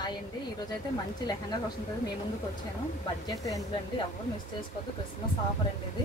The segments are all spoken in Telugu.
హాయ్ అండి. ఈరోజు అయితే మంచి లెహంగా కోసం మీ ముందుకు వచ్చాను. బడ్జెట్ రేంజ్లో అండి, ఎవరు మిస్ చేసుకోవద్దు. క్రిస్మస్ ఆఫర్ అండి ఇది.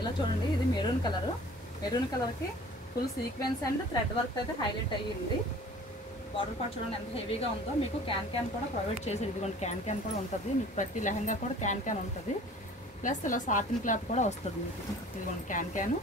ఇలా చూడండి, ఇది మెరూన్ కలర్కి full sequence and thread work అయితే హైలైట్ అయ్యింది. బార్డర్ పార్ట్ చూడండి ఎంత హెవీగా ఉందో. మీకు క్యాన్ కూడా ప్రొవైడ్ చేసేది. ఇదిగోండి క్యాన్ కూడా ఉంటుంది. మీకు ప్రతి లెహంగా కూడా క్యాన్ ఉంటుంది. ప్లస్ ఇలా సాటిన్ క్లాత్ కూడా వస్తుంది మీకు. ఇదిగోండి క్యాన్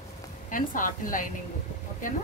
అండ్ సాటిన్ లైనింగ్. ఓకేనా.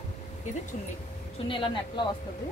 ఇది చున్నీ ఇలా నెట్లో వస్తుంది.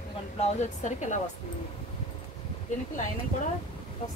ఇదిగోండి బ్లౌజ్ వచ్చేసరికి ఇలా వస్తుంది. దీనికి లైనింగ్ కూడా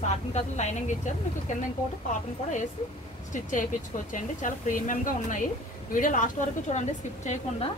సాటిన్ క్లాత్ లైనింగ్ ఇచ్చారు. మీకు కింద ఇంకోటి కాటన్ కూడా వేసి స్టిచ్ చేయించుకోవచ్చండి. చాలా ప్రీమియంగా ఉన్నాయి. వీడియో లాస్ట్ వరకు చూడండి, స్కిప్ చేయకుండా.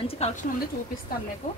మంచి కలెక్షన్ ఉంది, చూపిస్తాను మీకు.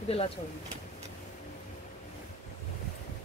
ఇది ఇలా చూడండి,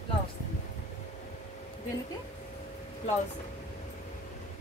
ఇలా వస్తుంది. దీనికి బ్లౌజ్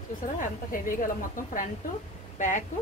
చూసారా ఎంత హెవీగా, ఇలా మొత్తం ఫ్రంట్ బ్యాక్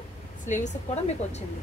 స్లీవ్స్ కూడా మీకు వచ్చింది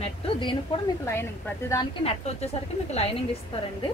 నెట్. దీనికి కూడా మీకు లైనింగ్, ప్రతిదానికి నెట్ వచ్చేసరికి మీకు లైనింగ్ ఇస్తారండి.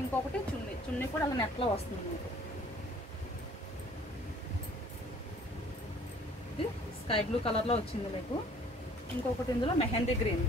ఇంకొకటి చున్నీ కూడా అలా నెట్లో వస్తుంది మీకు. ఇది స్కై బ్లూ కలర్లో వచ్చింది మీకు. ఇంకొకటి ఇందులో mehndi green,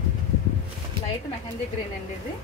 light mehndi green అండి. ఇది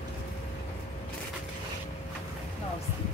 ఇలా వస్తుంది,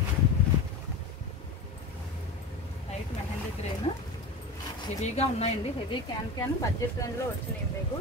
లైట్ మెహందీ గ్రీన్. హెవీగా ఉన్నాయండి, హెవీ క్యాన్ బడ్జెట్ రేంజ్లో వచ్చినాయి మీకు.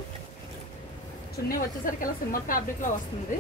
చున్నీ వచ్చేసరికి ఇలా సిమ్మర్ ఫ్యాబ్రిక్లో వస్తుంది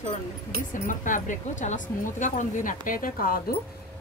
చూడండి. ఇది సిమ్మర్ ఫ్యాబ్రిక్, చాలా స్మూత్గా కూడా ఉంది. నెట్ అయితే కాదు.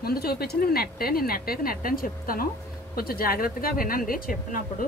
ముందు చూపించి నేను నెట్ అని చెప్తాను, కొంచెం జాగ్రత్తగా వినండి చెప్పినప్పుడు.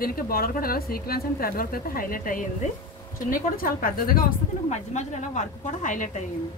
దీనికి బార్డర్ కూడా ఇలా సీక్వెన్స్ అండ్ థ్రెడ్ వర్క్ అయితే హైలైట్ అయ్యింది. చున్నీ కూడా చాలా పెద్దదిగా వస్తుంది. నాకు మధ్యలో ఇలా వర్క్ కూడా హైలైట్ అయ్యింది.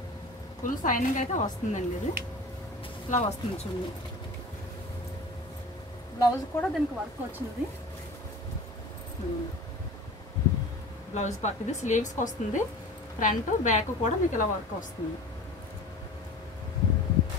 ఫుల్ సైనింగ్ అయితే వస్తుందండి. ఇది ఇలా వస్తుంది చున్నీ. బ్లౌజ్ కూడా దీనికి వర్క్ వచ్చింది. బ్లౌజ్ పార్ట్ ఇది స్లీవ్స్కి వస్తుంది. ఫ్రంట్ బ్యాక్ కూడా మీకు ఇలా వర్క్ వస్తుంది.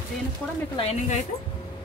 దీనికి కూడా మీకు లైనింగ్ అయితే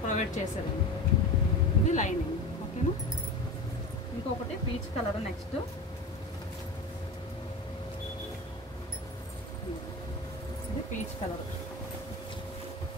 ప్రొవైడ్ చేశారండి. ఇది లైనింగ్. ఓకేనా. ఇంకొకటి పీచ్ కలర్. నెక్స్ట్ ఇది పీచ్ కలర్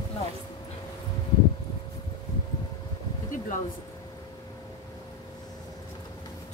ఇలా వస్తుంది. ఇది బ్లౌజ్,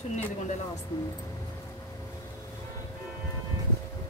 చున్నీ ఇదిగోండి ఇలా వస్తుంది.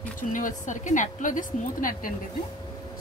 ఈ చున్నీ వచ్చేసరికి నెట్లో ఇది స్మూత్ నెట్ అండి. ఇది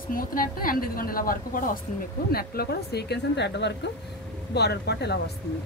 స్మూత్ నెట్ అండ్ ఇదిగోండి ఇలా వర్క్ కూడా వస్తుంది మీకు. నెట్లో కూడా sequence and thread work, border part ఇలా వస్తుంది.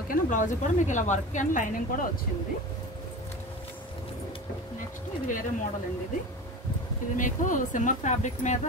ఓకేనా. బ్లౌజ్ కూడా మీకు ఇలా వర్క్ అండ్ లైనింగ్ కూడా వచ్చింది. నెక్స్ట్ ఇది వేరే మోడల్ అండి. ఇది మీకు సిమ్మర్ ఫ్యాబ్రిక్ మీద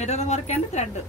mirror work and thread.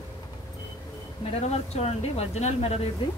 Mirror work చూడండి, ఒరిజినల్ మిర్రర్ ఇది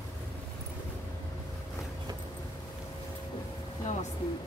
ఇలా వస్తుంది.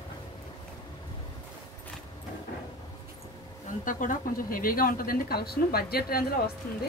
అంతా కూడా కొంచెం హెవీగా ఉంటుందండి కలెక్షన్. బడ్జెట్ రేంజ్లో వస్తుంది.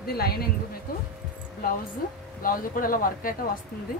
ఇది లైనింగ్ మీకు. బ్లౌజ్ కూడా ఇలా వర్క్ అయితే వస్తుంది.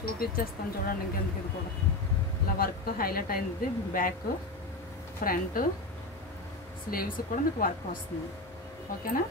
చూపించేస్తాను చూడండి. ఇంకెందుకు ఇది కూడా ఇలా వర్క్ హైలైట్ అయింది. బ్యాక్ ఫ్రంట్ స్లీవ్స్ కూడా మీకు వర్క్ వస్తుంది. ఓకేనా.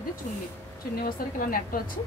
ఇది చున్నీ వచ్చేసరికి ఇలా నెట్ వచ్చి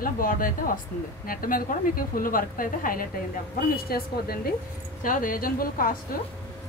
ఇలా బార్డర్ అయితే వస్తుంది. నెట్ మీద కూడా మీకు ఫుల్ వర్క్ అయితే హైలైట్ అయింది. ఎవ్వరు మిస్ చేసుకోవద్దండి. చాలా రీజనబుల్ కాస్ట్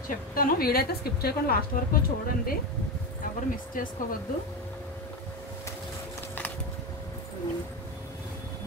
చెప్తాను. వీడియో అయితే స్కిప్ చేయకుండా లాస్ట్ వరకు చూడండి, ఎవరు మిస్ చేసుకోవద్దు.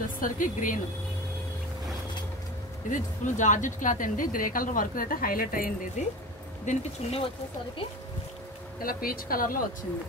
వచ్చేసరికి గ్రీన్, ఇది ఫుల్ జార్జెట్ క్లాత్ అండి. గ్రే కలర్ వర్క్ అయితే హైలైట్ అయ్యింది. ఇది దీనికి చున్నీ వచ్చేసరికి ఇలా పీచ్ కలర్లో వచ్చింది.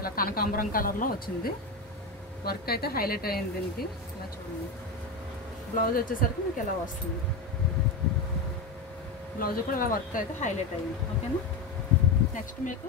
ఇలా కనకాంబరం కలర్లో వచ్చింది. వర్క్ అయితే హైలైట్ అయ్యింది దీనికి. ఇలా చూడండి. బ్లౌజ్ వచ్చేసరికి మీకు ఇలా వస్తుంది. బ్లౌజ్ కూడా ఇలా వర్క్ అయితే హైలైట్ అయ్యింది. ఓకేనా. నెక్స్ట్ మీకు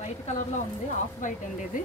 వైట్ కలర్లో ఉంది. ఆఫ్ వైట్ అండి. ఇది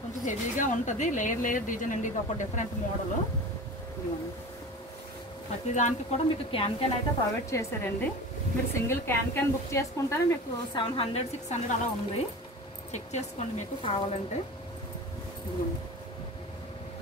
కొంచెం హెవీగా ఉంటుంది. లేయర్ డిజైన్ అండి. ఇది ఒక డిఫరెంట్ మోడల్. ప్రతి దానికి కూడా మీకు క్యాన్ అయితే ప్రొవైడ్ చేశారండి. మీరు సింగిల్ క్యాన్ బుక్ చేసుకుంటారే మీకు 700, 600 అలా ఉంది. చెక్ చేసుకోండి మీకు కావాలంటే.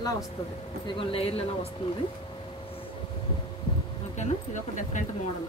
ఇలా వస్తుంది. ఇదిగో లేయర్లు ఇలా వస్తుంది. ఓకేనా. ఇది ఒక డిఫరెంట్ మోడల్.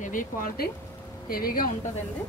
హెవీ క్వాలిటీ, హెవీగా ఉంటుందండి.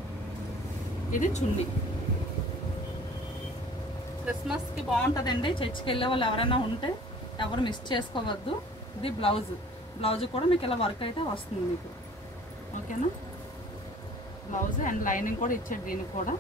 ఇది చున్నీ. క్రిస్మస్కి బాగుంటుందండి. చర్చికి వెళ్ళే వాళ్ళు ఎవరైనా ఉంటే ఎవరు మిస్ చేసుకోవద్దు. ఇది బ్లౌజ్ కూడా మీకు ఇలా వర్క్ అయితే వస్తుంది మీకు. ఓకేనా. బ్లౌజ్ అండ్ లైనింగ్ కూడా ఇచ్చాడు దీనికి కూడా.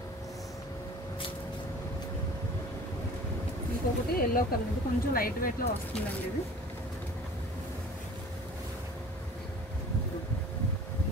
ఇంకొకటి ఎల్లో కలర్, ఇది కొంచెం లైట్ వెయిట్లో వస్తుందండి. ఇది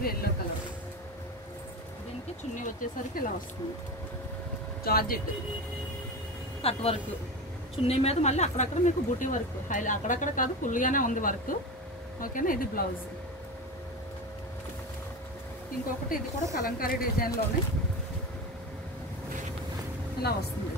ఇది ఎల్లో కలర్. దీనికి చున్నీ వచ్చేసరికి ఇలా వస్తుంది, జార్జెట్ కట్ వర్క్. చున్నీ మీద మళ్ళీ అక్కడక్కడ మీకు బూటీ వర్క్, అక్కడక్కడ కాదు ఫుల్గానే ఉంది వర్క్. ఓకేనా, ఇది బ్లౌజ్. ఇంకొకటి ఇది కూడా కలంకారీ డిజైన్లోనే ఇలా వస్తుంది.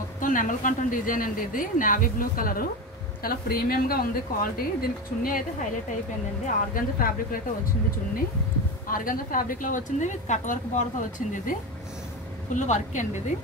మొత్తం నెమలకంఠం డిజైన్ అండి. ఇది నేవీ బ్లూ కలరు, చాలా ప్రీమియంగా ఉంది క్వాలిటీ. దీనికి చున్నీ అయితే హైలైట్ అయిపోయిందండి. ఆర్గంజా ఫ్యాబ్రిక్లో అయితే వచ్చింది చున్నీ. ఆర్గంజా ఫ్యాబ్రిక్లో వచ్చింది, కట్ వర్క్ బార్డర్తో వచ్చింది. ఇది ఫుల్ వర్క్ అండి ఇది.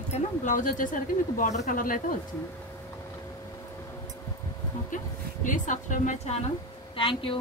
ఓకేనా, బ్లౌజ్ వచ్చేసరికి మీకు బార్డర్ కలర్లో అయితే వచ్చింది. Okay, please subscribe my channel. Thank you.